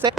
What's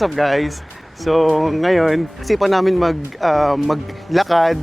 up guys? So ngayon, isipan namin maglakad,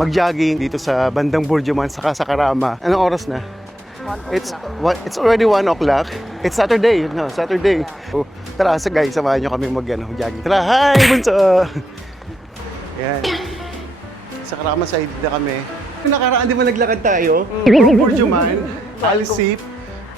mag-jogging dito sa bandang Burjuman saka sa Carama. Anong oras na? It's already 1 o'clock. It's Saturday, no? Saturday. So, tara sa guys, samahan nyo kami mag-jogging. Tara, hi bunso! Yan. Sa Carama side na kami. Nakaraan di ba naglakad tayo? Burjuman, Alsip.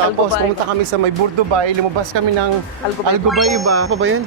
Tapos pumunta kami sa may Burdubay, lumabas kami ng Algubay ba? Apa ba yun?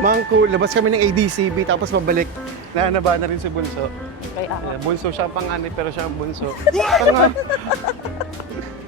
Mangkul. Labas kami ng ADCB, tapos pabalik. Nanaba na rin si Bunso. Kay ako. Bunso siya pang-ani, pero siya ang bunso.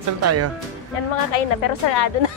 Saan tayo? Yan mga kainan, pero sarado na.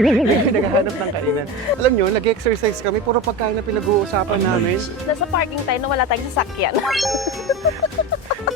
Naghahanap ng kainan. Alam nyo, nag-exercise kami, puro pagkain na pinag-uusapan namin. Nasa parking tayo na wala tayong sasakyan.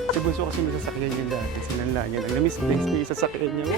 Si Bunso kasi may sasakyan niya dati. Sinanla niya lang. Na-miss niya yung sasakyan niya.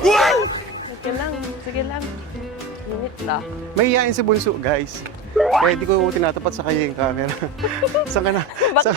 Sige lang. Minute na. Mahihain si Bunso, guys. Kaya di ko tinatapat sa kanya yung camera. Saan ka na? Baka.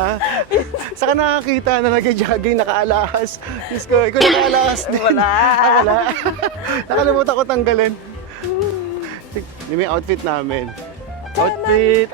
Ha? Saan ka nakakita na nag-jogging, naka-alahas? Diyos ko, ikaw naka-alahas din. Wala. Wala. Nakalimutan ko tanggalin. Yung may outfit namin. Outfit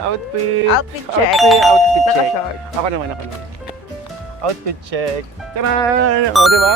check. Naka-short. Ako naman. Outfit check. Tara! O, di ba?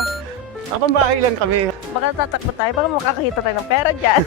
Nakapambahay lang kami. Baka tatakbo tayo, baka makakakita tayo ng pera dyan.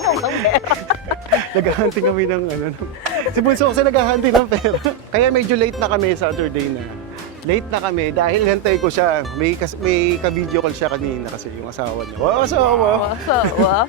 Mukhang pera. Naghahunting kami ng Si Bunso kasi naghahunting ng pera. Kaya medyo late na kami Saturday na. Late na kami dahil hantay ko siya. May ka-video call siya kanina kasi yung asawa niya. Wow, asawa! Asawa?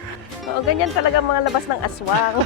Oo, ganyan talaga mga labas ng aswang.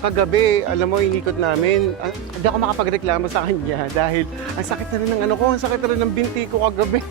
Kagabi, alam mo, inikot namin. Hindi ako makapagreklamo sa kanya dahil ang sakit na rin ng ang sakit na rin ng binti ko kagabi.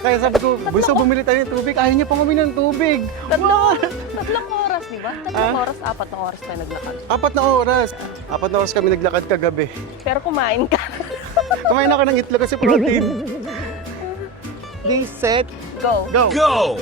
Kaya sabi ko, Bunso, bumili tayo ng tubig. Ayaw niya pang uminom ng tubig. Tatlong oras, di ba? Tatlong oras, 4 na oras tayo naglakad. 4 na oras. 4 na oras kami naglakad kagabi. Pero kumain ka. Kumain ako ng itlog kasi protein. Day, set, Go! go!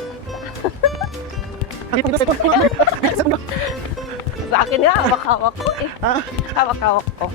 Sa akin nga, hawak-hawak ko eh. Ha? Hawak-hawak ko.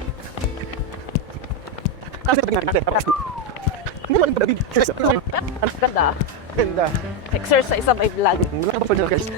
Ganda. Ganda. Exercise sa may vlog. Wala ka pa pala guys.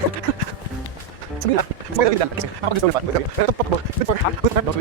Sige na. Sige na. Ako gusto na pa. Pero pakbo. Before hot. Good hot.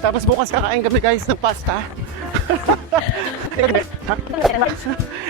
Tapos bukas kakain kami guys ng pasta.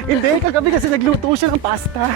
Hindi, kagabi kasi nagluto siya ng pasta.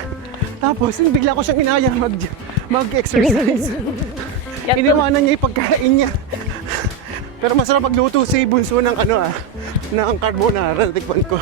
Tapos bigla ko siyang inayang mag-exercise. Iniwanan niya yung pagkain niya. Pero masarap magluto si Bunso ng ng carbonara. Tikman ko.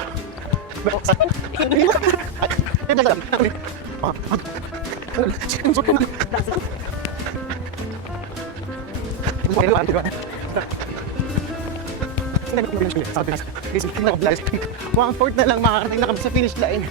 One-fourth na lang makakarating na kami sa finish line.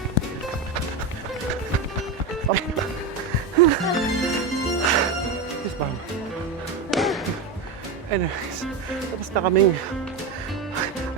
Anyways, tapos na kaming...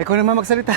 Ay, ko naman magsalita.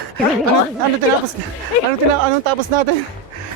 Anong tapos natin?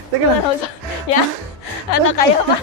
Teka lang. Yeah. Kaya ba?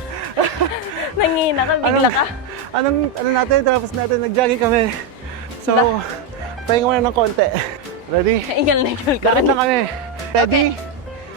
Nangina ka, bigla ka. Ano natin, tapos natin, nag-jogging kami. So, pahinga muna ng konti. Ready? Ingal ka. Lakad na kami. Ready?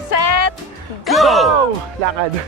Set! Go! Lakad.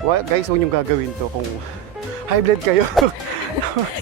Guys, huwag niyong gagawin to kung high blood kayo.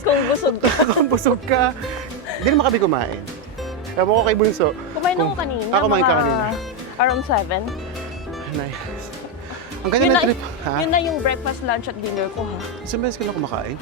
Kung busog ka. Kung busog ka. Hindi naman kami kumain. Tama ko kay Bunso. Kumain ako kanina. Kumain ka kanina. Around 7. Nice. Ang ganda ng trip. Yun na yung breakfast, lunch at dinner ko ha. Isang beses ka lang kumakain?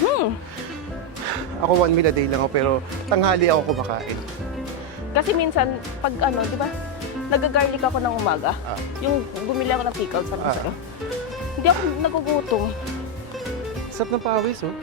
Ako 1 meal a day lang ako pero tanghali ako kumakain. Kasi minsan, pag di ba, nag-garlic ako ng umaga. Yung bumili ako ng pickles, sabi ko sa'yo. Hindi ako nagugutom. Sarap ng pawis, oh.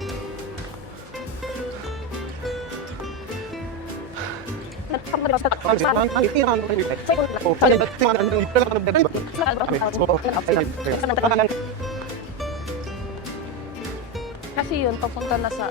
Kasi yun, papunta na sa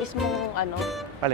mismong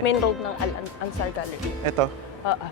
main road ng Ansar Gallery. Ito? Oo.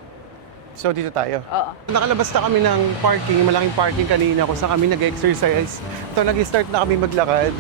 So dito tayo. Oo. Nakalabas na kami ng parking, malaking parking kanina kung saan kami nag-exercise. Ito, nag-start na kami maglakad.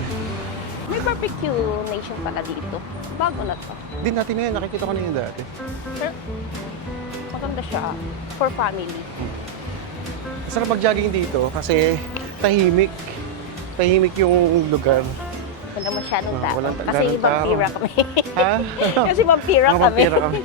May barbecue nation pala dito. Bago na to. Di natin na yan, nakikita ko na yun dati. Pero maganda siya for family. Sarap mag-jogging dito kasi tahimik. Tahimik yung lugar. Wala masyadong tao. walang Kasi ganun tao. vampira kami. Ha? Kasi vampira Mga kami. vampira kami.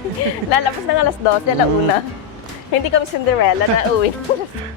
Lalabas ng alas 12, alauna. Hindi kami Cinderella na uwi.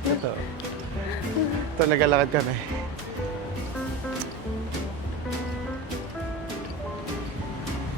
Ito. Ito, naglalakad kami.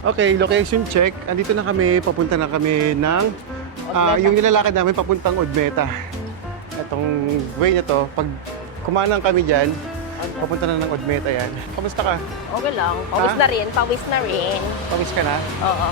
Okay, location check. Andito na kami, papunta na kami ng... Odmeta. yung nilalakad namin papuntang Odmeta. Itong way na to, pag kumanang kami dyan, papunta na ng Odmeta yan. Kamusta ka? Okay lang. Pawis Ha? na rin. Pawis na rin. Pawis ka na? Oo.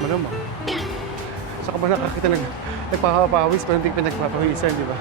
Malamang. Saan ka ba nakakita nagpapawis pero hindi pinagpapawisan, di ba?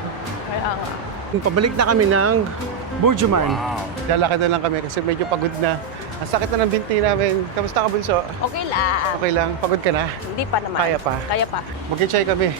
Kaya nga. Pabalik na kami ng Burjuman. Lalakad na lang kami kasi medyo pagod na. Ang sakit na ng binti namin. Kamusta ka, Bunso? Okay lang. Okay lang? Pagod ka na? Hindi pa naman. Kaya pa? Kaya pa. Mag-chai kami.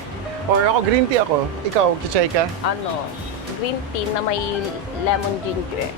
Or ako, green tea ako. Ikaw, chai ka? Ano, green tea na may lemon ginger.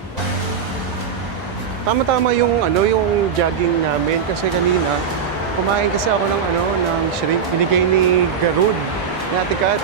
Tama-tama yung yung jogging namin kasi kanina kumain kasi ako ng shrimp binigay ni Garud, ni Ate Kat.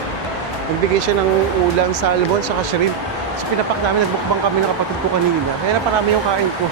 Nagbigay siya ng ulang, salmon, saka shrimp. So pinapak namin, nagbukbang kami ng kapatid ko kanina. Kaya naparami yung kain ko.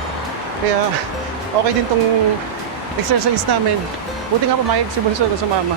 Kaya okay din tong exercise namin. Buti nga pumayag si Bunso na sumama.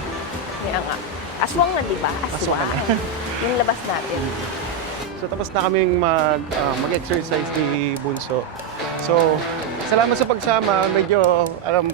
Kaya nga. Aswang na, di ba? Aswang Aswang. na. Yung labas natin. So tapos na kaming mag-exercise ni Bunso. So, salamat sa pagsama. Medyo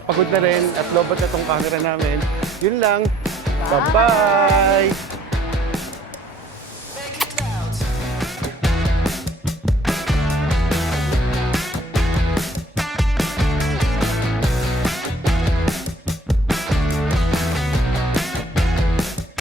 pagod na rin at lobot na tong camera namin. Yun lang. Bye. Bye-bye!